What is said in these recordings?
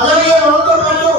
అలాగే మనతో పాటు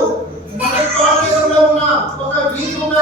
మన భారతదేశంలో ఉన్న ఒక వీధి ఉన్న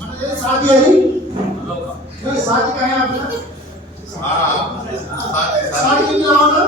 మన సాధి అని సాధి కహే आपका साड़ी की लाओ ना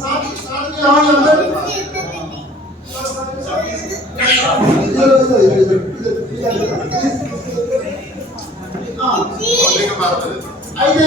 साड़ी की लाओ अंदर అయితే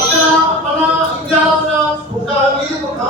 అక్కడ మన ఇండియాలో ఒక వీధి ఒక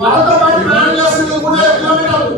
వాళ్ళతో పాటు ప్రయాణం చేస్తుంది 3 కిలోమీటర్లు.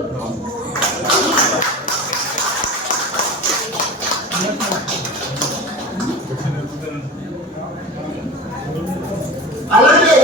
అలాగే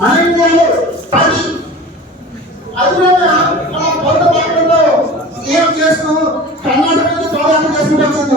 మన ఇండియాలో 10 అదేవిధంగా మన బౌద్ధ మతంలో ఏం చేస్తూ కర్ణాటక నుంచి పాదయాత్ర చేసుకుంటూ వచ్చింది.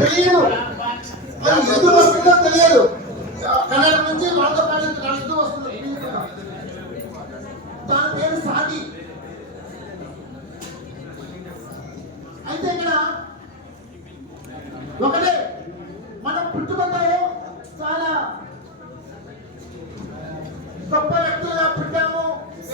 తెలియదు ఎందుకు వస్తుందో తెలియదు. కర్ణాటక నుంచి వాళ్ళతో పాటు నడుస్తూ వస్తుంది. దాని పేరు సాగి. అయితే ఇక్కడ ఒకటే మనం పుట్టుకతో చాలా గొప్ప వ్యక్తులుగా పుట్టాము.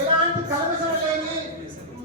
ఎలాంటి కల్మషం లేని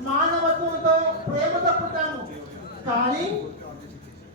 మానవత్వంతో ప్రేమతో పుట్టాము. కానీ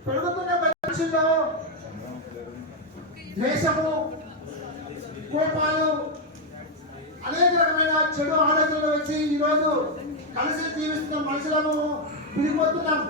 పెరుగుతున్న మనుషుల్లో ద్వేషము, కోపాలు, అనేక రకమైన చెడు ఆలోచనలు వచ్చి ఈరోజు కలిసి జీవిస్తున్న మనుషులను విడిపోతున్నాం.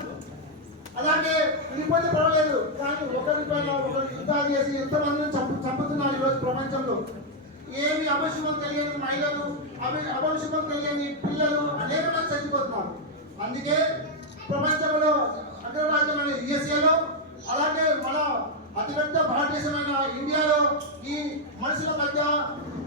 అలాగే విడిపోతే పర్వాలేదు, కానీ ఒకరిపైన ఒకరు యుద్ధాలు చేసి ఎంతమందిని చంపుతున్నారు ఈరోజు ప్రపంచంలో. ఏమి అపశుభం తెలియని మహిళలు, అపశుభం తెలియని పిల్లలు అనేక మంది చచ్చిపోతున్నారు. అందుకే ప్రపంచంలో అగ్రరాజ్యమైన యుఎస్ఏలో, అలాగే మన అతిపెద్ద భారతదేశమైన ఇండియాలో ఈ మనుషుల మధ్య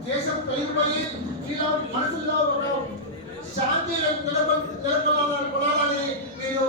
దేశం పెరిగిపోయి వీళ్ళ మనుషుల్లో ఒక శాంతి నెలకొల్పాలని వీరు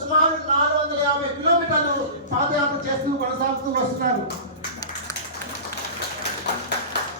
సుమారు 450 కిలోమీటర్లు పాదయాత్ర చేస్తూ కొనసాగుతూ వస్తున్నారు.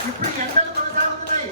ఇప్పుడు ఎండలు కొనసాగుతున్నాయి,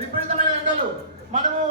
విపరీతమైన ఎండలు. మనము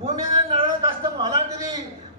భూమి మీద నడవడం కష్టము. అలాంటిది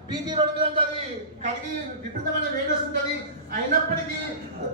బీటీ రోడ్డు మీద ఉంటుంది, కలిగి విపరీతమైన వేడి వస్తుంటుంది. అయినప్పటికీ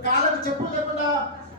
కాళ్ళకు చెప్పులు లేకుండా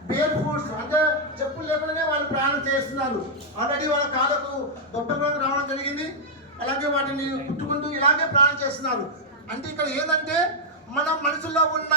బేర్ ఫుడ్స్ అంటే చెప్పులు లేకుండానే వాళ్ళు ప్రయాణం చేస్తున్నారు. ఆల్రెడీ వాళ్ళ కాళ్ళకు బొబ్బలు రావడం జరిగింది. అలాగే వాటిని కుట్టుకుంటూ ఇలాగే ప్రయాణం చేస్తున్నారు. అంటే ఇక్కడ ఏంటంటే మన మనసులో ఉన్న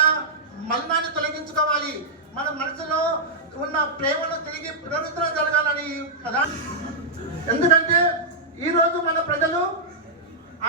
మలినాన్ని తొలగించుకోవాలి, మన మనసులో ఉన్న ప్రేమను తిరిగి పునరుద్ధరణ జరగాలని కదా. ఎందుకంటే ఈరోజు మన ప్రజలు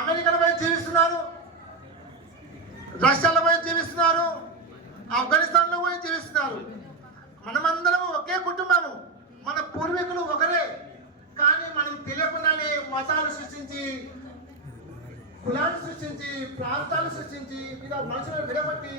అమెరికాలో పోయి జీవిస్తున్నారు, రష్యాలో పోయి జీవిస్తున్నారు, ఆఫ్ఘనిస్తాన్లో పోయి జీవిస్తున్నారు. మనమందరం ఒకే కుటుంబము, మన పూర్వీకులు ఒకరే. కానీ మనం తెలియకుండానే మతాలు సృష్టించి, కులాలు సృష్టించి, ప్రాంతాలు సృష్టించి మీద మనుషులను విడబట్టి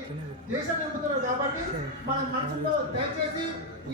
దేశం నింపుతున్నారు. కాబట్టి మన మనసులో దయచేసి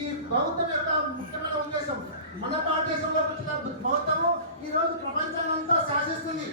ఈ బౌద్ధం యొక్క ముఖ్యమైన ఉద్దేశం, మన భారతదేశంలో పుట్టిన బౌద్ధము ఈరోజు ప్రపంచాన్నంతా శాసిస్తుంది.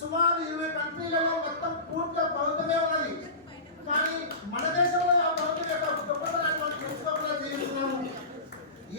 సుమారు 20 కంట్రీలలో మొత్తం పూర్తిగా బౌద్ధమే ఉన్నది. కానీ మన దేశంలో ఆ బౌద్ధం యొక్క గొప్పతనాన్ని మనం తెలుసుకోకుండా జీవిస్తున్నాము.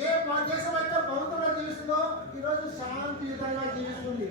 ఏ దేశం అయితే బౌద్ధంగా జీవిస్తుందో ఈరోజు శాంతియుతంగా జీవిస్తుంది,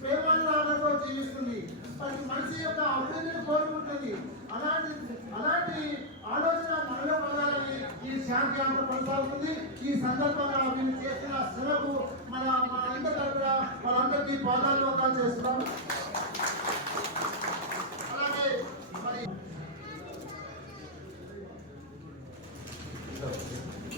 ప్రేమానురాగంతో జీవిస్తుంది, మనిషి యొక్క అభివృద్ధిని కోరుకుంటుంది. అలాంటి ఆలోచన మనలో కలగాలని ఈ శాంతి యాత్ర కొనసాగుతుంది. ఈ సందర్భంగా మీరు చేసిన శ్రమకు మన ఇంత తరపున వాళ్ళందరికీ పాదాలు చేస్తున్నాం. అలాగే మరి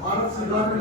भारत सरकार ने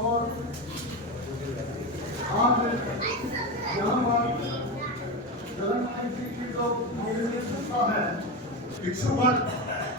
और आज यहाँ पर तेलंगाना की जो संस्था है भिक्षु मठ,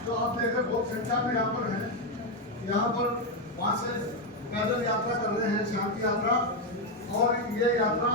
जो आप देखें बहुत संख्या में यहाँ पर है। यहाँ पर वहाँ से पैदल यात्रा कर रहे हैं, शांति यात्रा। और ये यात्रा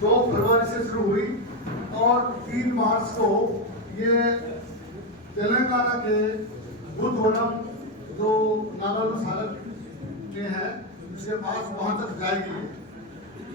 2 फरवरी से शुरू हुई और 3 मार्च को ये तेलंगाना के बुद्धवनम जो नागालैंड ये बात वहां तक जाएगी।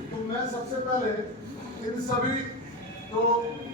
तो मैं सबसे पहले इन सभी जो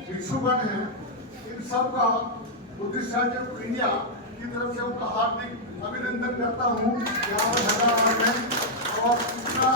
भिक्षुगण हैं इन सब का बुद्धिस्ट सोसाइटी ऑफ इंडिया की तरफ से उनका हार्दिक अभिनंदन करता हूँ यहाँ पर हैदराबाद में। और दूसरा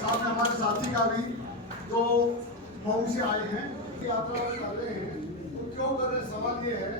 साथ में हमारे साथी का भी जो मऊ से आए हैं यात्रा कर रहे हैं। तो क्यों कर रहे हैं सवाल ये है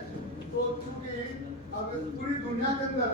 तो चूंकि अब पूरी दुनिया के अंदर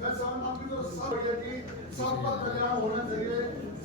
मैं समझता हूँ कि तो सब है कि सबका कल्याण होना चाहिए,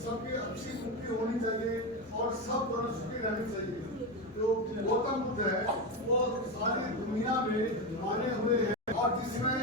सबकी अच्छी मुक्ति होनी चाहिए और सब दोनों सुखी रहनी चाहिए। जो गौतम बुद्ध है वो सारी दुनिया में माने हुए हैं और जिसमें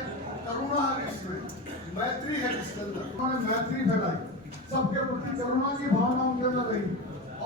करुणा है, इसमें मैत्री है, इसके अंदर उन्होंने मैत्री फैलाई, सबके प्रति करुणा की भावना उनके अंदर रही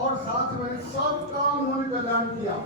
और साथ में सबका उन्होंने कल्याण किया,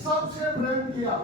सबसे प्रेम किया।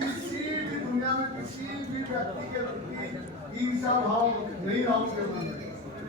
किसी भी दुनिया में किसी भी व्यक्ति के प्रति ईर्ष्या भाव नहीं रहा उनके मन में,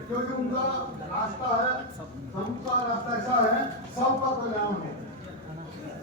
क्योंकि उनका रास्ता है, उनका रास्ता ऐसा है सबका कल्याण हो,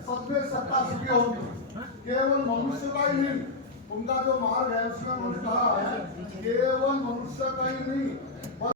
सबसे सत्ता सुखी होगी, केवल मनुष्य का ही नहीं। उनका जो मार्ग है उसमें उन्होंने कहा है केवल मनुष्य का ही नहीं